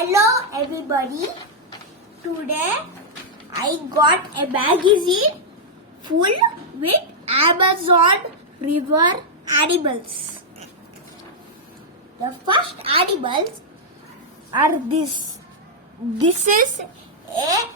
Hello everybody. Today I got a magazine full with Amazon river animals. The first animals are this. This is a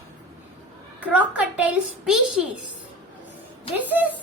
crocodile species. This is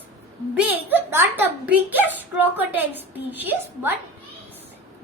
big, not the biggest crocodile species, but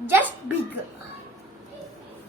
just big.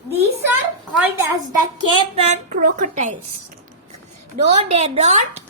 These are called as the caveman crocodiles. No, they're not.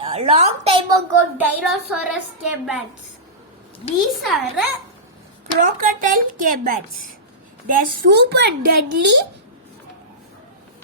A long time ago, dinosaurs cavemans. These are crocodile cavemans. They're super deadly.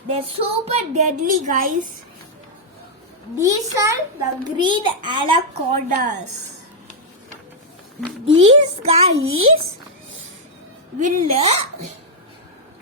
They're super deadly, guys. These are the green anacondas. These guys will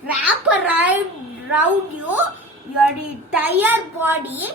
wrap around your entire body.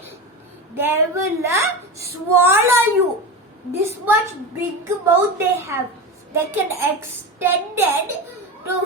They will swallow you. This much big mouth they have. They can extend it to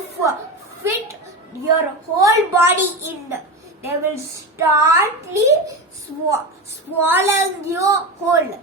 fit your whole body in. They will startly swallow you whole.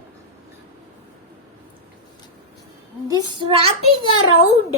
This wrapping around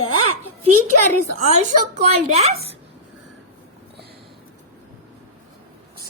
feature is also called as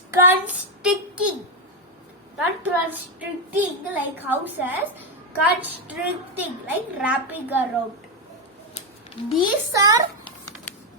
constricting. Not constricting like houses, constricting like wrapping around.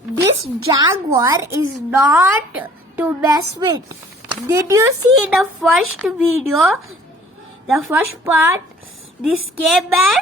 This jaguar is not to mess with. Did you see the first video? The first part, this caveman,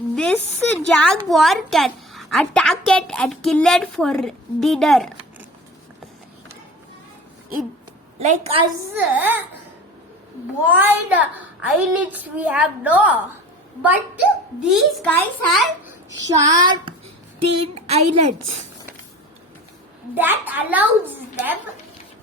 this jaguar can attack it and kill it for dinner. It, like us, boiled eyelids we have no. But these guys have sharp, thin eyelids. That allows them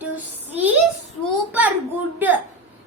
to see super good.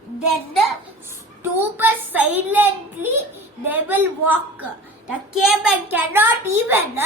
Then super silently they will walk. The caveman cannot even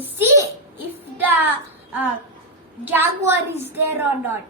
see if the jaguar is there or not.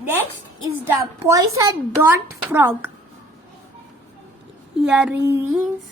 Next is the poison dart frog. Here he is.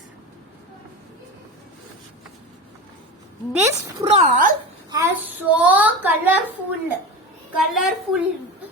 This frog has so colorful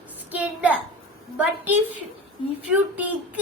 skin. But if you think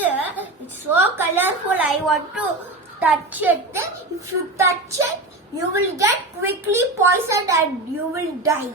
it's so colorful, I want to touch it. If you touch it, you will get quickly poisoned and you will die.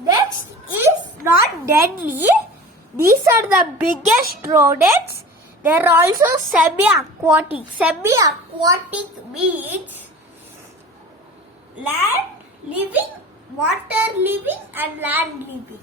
Next is not deadly. These are the biggest rodents. They are also semi-aquatic. Semi-aquatic means land living, water living and land living.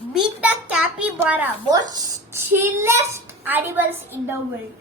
Meet the capybara, most chillest animals in the world.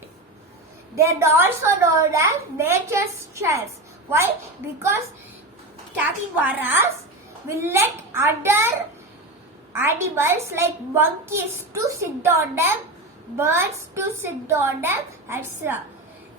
They are also known as nature's chairs. Why? Because capybaras will let other animals like monkeys to sit on them, birds to sit on them, and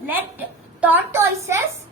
let tortoises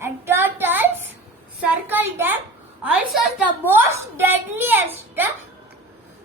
and turtles circle them. Also, the most deadliest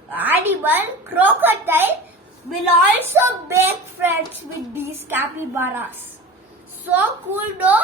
animal, crocodile, will also make friends with these capybaras. So cool, no?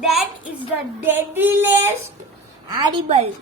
That is the deadliest animal,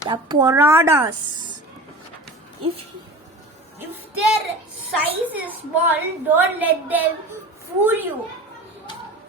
the piranhas. If their size is small, don't let them fool you.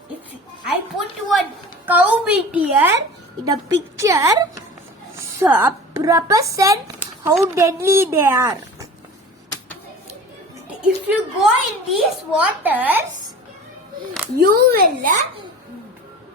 If I put one cow meat here in a picture, so represent how deadly they are. If you go in these waters, you will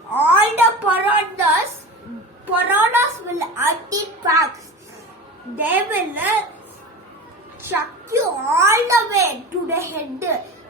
all the piranhas will hunt in packs. They will chuck you all the way to the head,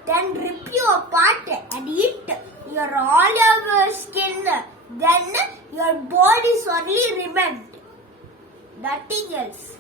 then rip you apart and eat all your skin. Then your bone is only remained. Nothing else.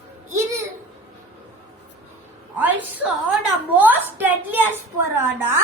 Also, the most deadliest piranha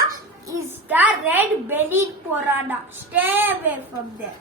is the red-bellied piranha. Stay away from there.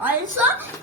Also,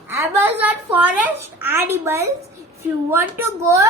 Amazon forest animals. If you want to go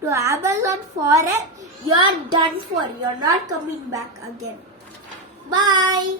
to Amazon forest, you're done for. You're not coming back again. Bye.